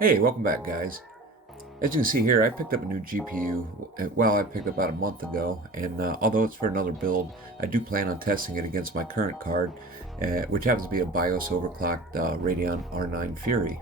Hey, welcome back, guys. As you can see here, I picked up a new GPU. Well, I picked up about a month ago, and although it's for another build, I do plan on testing it against my current card, which happens to be a BIOS overclocked Radeon R9 Fury.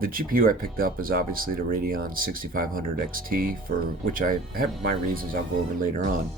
The GPU I picked up is obviously the Radeon 6500 XT, for which I have my reasons I'll go over later on.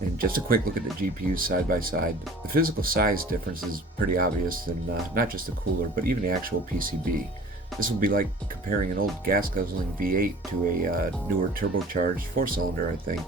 And just a quick look at the GPUs side by side. The physical size difference is pretty obvious, and not just the cooler, but even the actual PCB. This would be like comparing an old gas-guzzling V8 to a newer turbocharged four-cylinder, I think.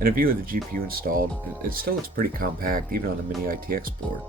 And a view of the GPU installed, it still looks pretty compact, even on a mini ITX board.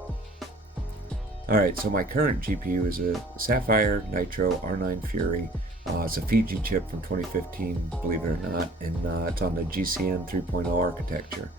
Alright, so my current GPU is a Sapphire Nitro R9 Fury. It's a Fiji chip from 2015, believe it or not, and it's on the GCN 3.0 architecture.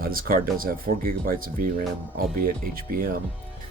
This card does have 4 gigabytes of VRAM, albeit HBM,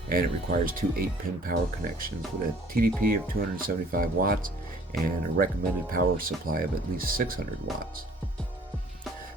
and it requires two 8-pin power connections with a TDP of 275 watts and a recommended power supply of at least 600 watts.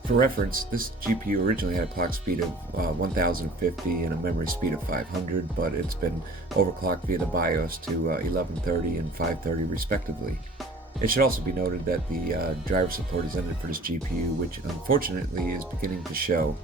For reference, this GPU originally had a clock speed of 1050 and a memory speed of 500, but it's been overclocked via the BIOS to 1130 and 530 respectively. It should also be noted that the driver support has ended for this GPU, which unfortunately is beginning to show.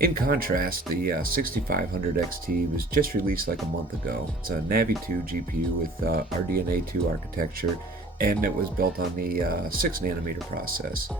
In contrast, the 6500 XT was just released like a month ago. It's a Navi 2 GPU with RDNA 2 architecture, and it was built on the 6nm process.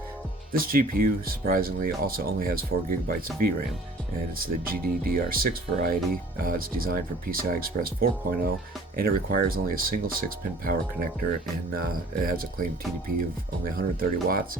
This GPU, surprisingly, also only has 4 gigabytes of VRAM, and it's the GDDR6 variety. It's designed for PCI Express 4.0, and it requires only a single 6-pin power connector, and it has a claimed TDP of only 130 watts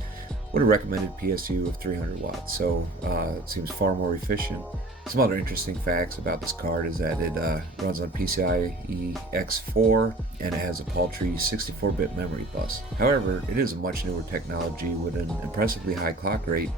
with a recommended PSU of 300 watts, so it seems far more efficient. Some other interesting facts about this card is that it runs on PCIe X4 and it has a paltry 64-bit memory bus. However, it is a much newer technology with an impressively high clock rate,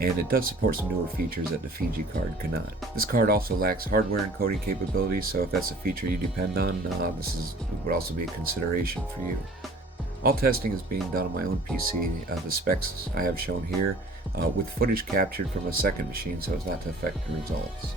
and it does support some newer features that the Fiji card cannot. This card also lacks hardware encoding capability, so if that's a feature you depend on, this would also be a consideration for you. All testing is being done on my own PC. The specs I have shown here, with footage captured from a second machine so as not to affect the results.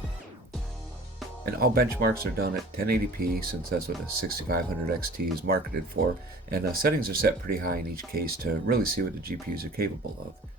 And all benchmarks are done at 1080p, since that's what the 6500 XT is marketed for, and settings are set pretty high in each case to really see what the GPUs are capable of.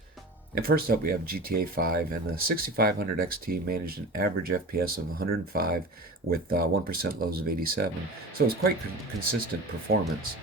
And first up we have GTA 5, and the 6500 XT managed an average FPS of 105 with 1% lows of 87, so it's quite consistent performance.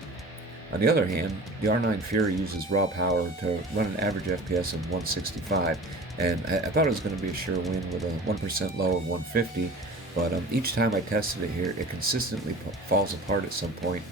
On the other hand, the R9 Fury uses raw power to run an average FPS of 165, and I thought it was going to be a sure win with a 1% low of 150, but each time I tested it here, it consistently falls apart at some point,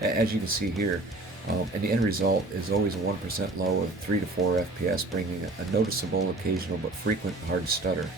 as you can see here, and the end result is always a 1% low of 3 to 4 FPS, bringing a noticeable, occasional, but frequent hard stutter.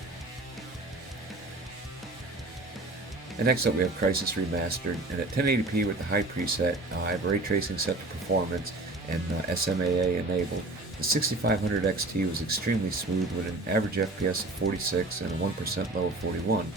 And next up we have Crysis Remastered, and at 1080p with the high preset, I have ray tracing set to performance and SMAA enabled. The 6500 XT was extremely smooth with an average FPS of 46 and a 1% low of 41.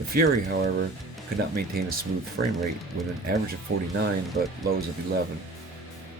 The Fury, however, could not maintain a smooth frame rate with an average of 49 but lows of 11.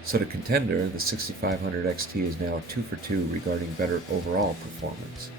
So the contender, the 6500 XT, is now 2 for 2 regarding better overall performance.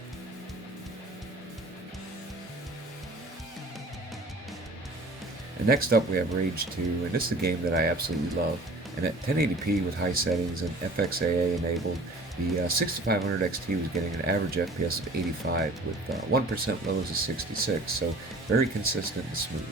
And next up we have Rage 2, and this is a game that I absolutely love. And at 1080p with high settings and FXAA enabled, the 6500 XT was getting an average FPS of 85 with 1% lows of 66, so very consistent and smooth.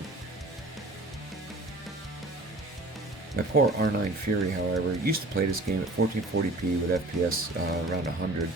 My poor R9 Fury, however, used to play this game at 1440p with FPS around 100,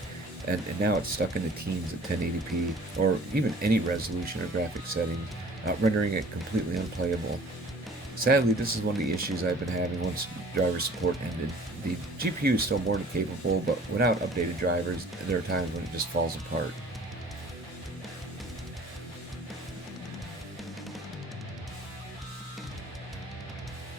and now it's stuck in the teens at 1080p, or even any resolution or graphic settings, rendering it completely unplayable. Sadly, this is one of the issues I've been having once driver support ended. The GPU is still more than capable, but without updated drivers, there are times when it just falls apart.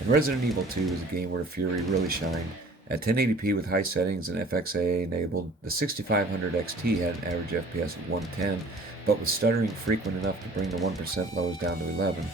And Resident Evil 2 is a game where Fury really shined. At 1080p with high settings and FXAA enabled, the 6500 XT had an average FPS of 110, but with stuttering frequent enough to bring the 1% lows down to 11.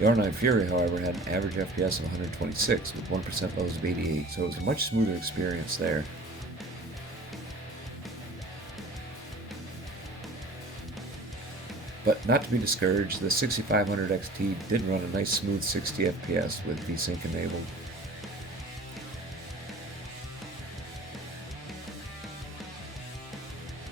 The R9 Fury, however, had an average FPS of 126 with 1% lows of 88, so it was a much smoother experience there. But not to be discouraged, the 6500 XT did run a nice smooth 60 FPS with VSync enabled.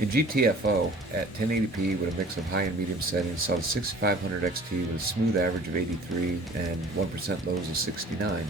In GTFO, at 1080p with a mix of high and medium settings, saw the 6500 XT with a smooth average of 83 and 1% lows of 69.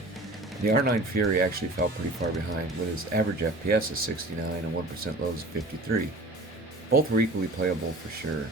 The R9 Fury actually fell pretty far behind with its average FPS of 69 and 1% lows of 53. Both were equally playable for sure.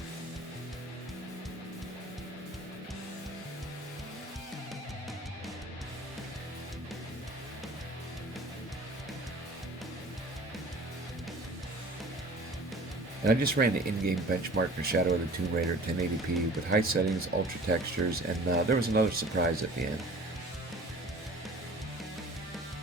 And I just ran the in-game benchmark for Shadow of the Tomb Raider 1080p with high settings, ultra textures, and there was another surprise at the end.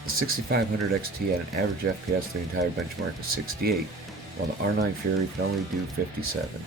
The 6500 XT had an average FPS for the entire benchmark of 68, while the R9 Fury could only do 57.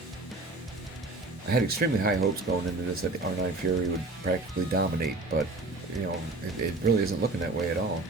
I had extremely high hopes going into this that the R9 Fury would practically dominate, but it really isn't looking that way at all.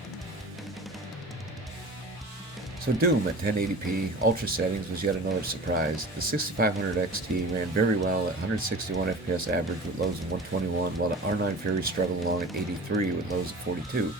So Doom at 1080p, ultra settings was yet another surprise. The 6500 XT ran very well at 161 FPS average with lows of 121, while the R9 Fury struggled along at 83 with lows of 42.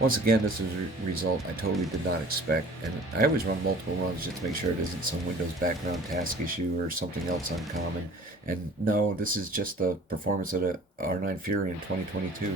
Once again, this is a result I totally did not expect, and I always run multiple runs just to make sure it isn't some Windows background task issue or something else uncommon. And no, this is just the performance of the R9 Fury in 2022.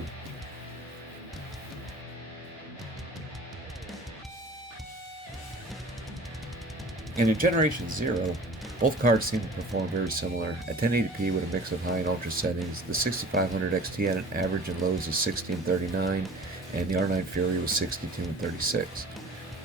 And in Generation 0, both cards seem to perform very similar. At 1080p with a mix of high and ultra settings, the 6500 XT had an average and lows of 60 and 39, and the R9 Fury was 62 and 36.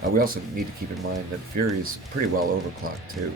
We also need to keep in mind that Fury is pretty well overclocked too.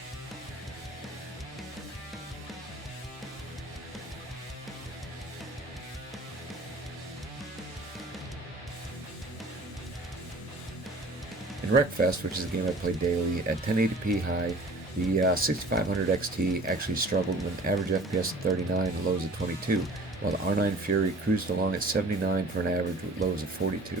In Wreckfest, which is a game I play daily, at 1080p high, the 6500 XT actually struggled with an average FPS of 39 and lows of 22, while the R9 Fury cruised along at 79 for an average with lows of 42.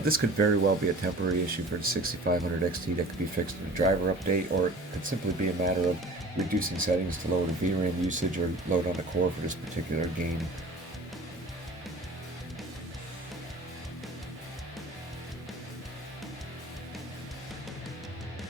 This could very well be a temporary issue for the 6500 XT that could be fixed in a driver update, or it could simply be a matter of reducing settings to lower the VRAM usage or load on the core for this particular game.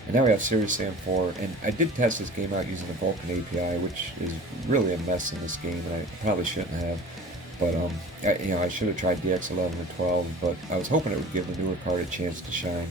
And now we have Serious Sam 4, and I did test this game out using the Vulkan API, which is really a mess in this game, and I probably shouldn't have. But I should have tried DX11 or 12, but I was hoping it would give the newer card a chance to shine.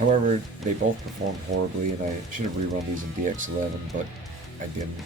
However, they both performed horribly, and I should have rerun these in DX11, but I didn't.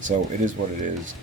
So it is what it is.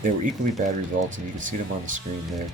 They were equally bad results, and you can see them on the screen there.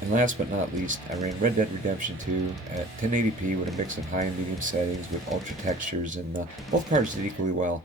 And last but not least, I ran Red Dead Redemption 2 at 1080p with a mix of high and medium settings with ultra textures, and both cards did equally well,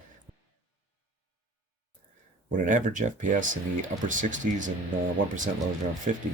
with an average FPS in the upper 60s and 1% lows around 50.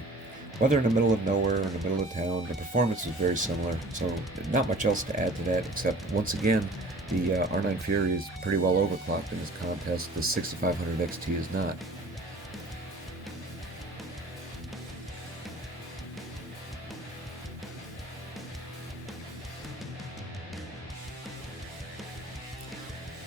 Whether in the middle of nowhere or in the middle of town, the performance was very similar, so not much else to add to that, except once again, the R9 Fury is pretty well overclocked in this contest. The 6500 XT is not.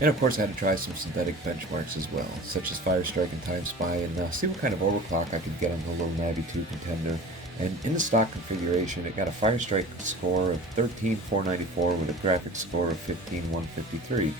And of course I had to try some synthetic benchmarks as well, such as Firestrike and Time Spy, and see what kind of overclock I could get on the little Navi 2 contender. And in the stock configuration, it got a Firestrike score of 13,494 with a graphics score of 15,153.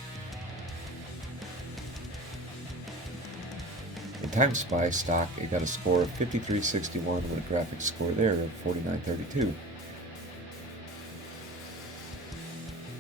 In Time Spy stock, it got a score of 5361 with a graphics score there of 4932.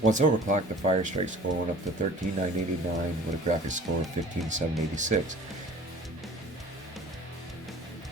Once overclocked, the Firestrike score went up to 13,989 with a graphics score of 15,786.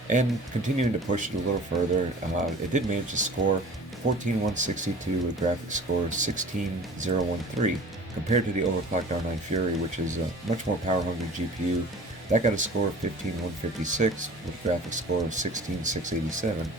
And continuing to push it a little further, it did manage to score 14,162 with a graphics score of 16,013. compared to the overclocked R9 Fury, which is a much more power-hungry GPU. That got a score of 15,156 with a graphics score of 16,687.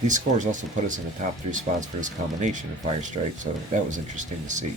These scores also put us in the top 3 spots for this combination in Firestrike, so that was interesting to see.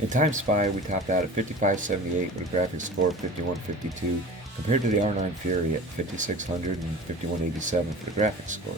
In Time Spy, we topped out at 5578 with a graphics score of 5152, compared to the R9 Fury at 5600 and 5187 for the graphics score.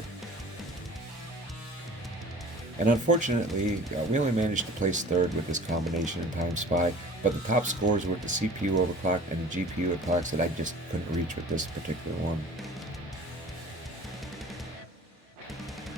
And unfortunately, we only managed to place third with this combination in Time Spy, but the top scores were the CPU overclock and the GPU at clocks that I just couldn't reach with this particular one.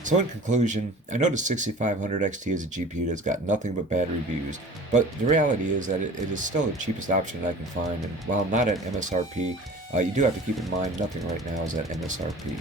So in conclusion, I know the 6500 XT is a GPU that's got nothing but bad reviews, but the reality is that it is still the cheapest option I can find, and while not at MSRP, you do have to keep in mind nothing right now is at MSRP.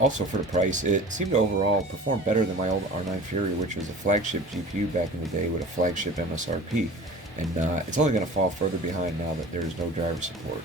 Also for the price, it seemed to overall perform better than my old R9 Fury, which was a flagship GPU back in the day with a flagship MSRP, and it's only going to fall further behind now that there is no driver support.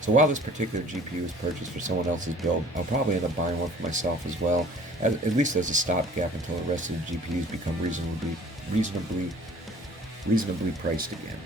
So while this particular GPU is purchased for someone else's build, I'll probably end up buying one for myself as well, at least as a stopgap until the rest of the GPUs become reasonably priced again.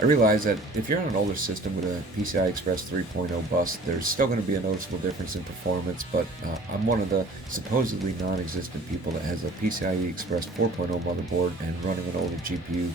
I realize that if you're on an older system with a PCI Express 3.0 bus, there's still going to be a noticeable difference in performance, but I'm one of the supposedly non-existent people that has a PCI Express 4.0 motherboard and running an older GPU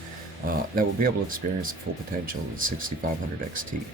that will be able to experience the full potential of the 6500 XT.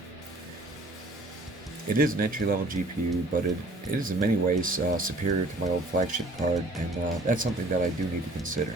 It is an entry-level GPU, but it is in many ways superior to my old flagship card, and that's something that I do need to consider.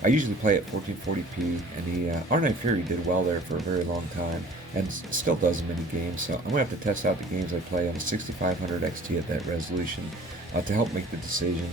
I usually play at 1440p, and the R9 Fury did well there for a very long time, and still does in many games, so I'm going to have to test out the games I play on the 6500 XT at that resolution to help make the decision.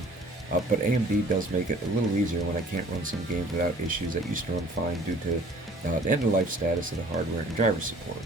But AMD does make it a little easier when I can't run some games without issues that used to run fine due to the end-of-life status of the hardware and driver support.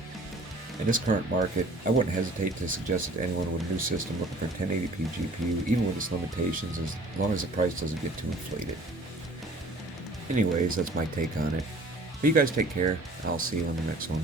In this current market, I wouldn't hesitate to suggest it to anyone with a new system looking for a 1080p GPU, even with its limitations, as long as the price doesn't get too inflated. Anyways, that's my take on it. But you guys take care. I'll see you on the next one.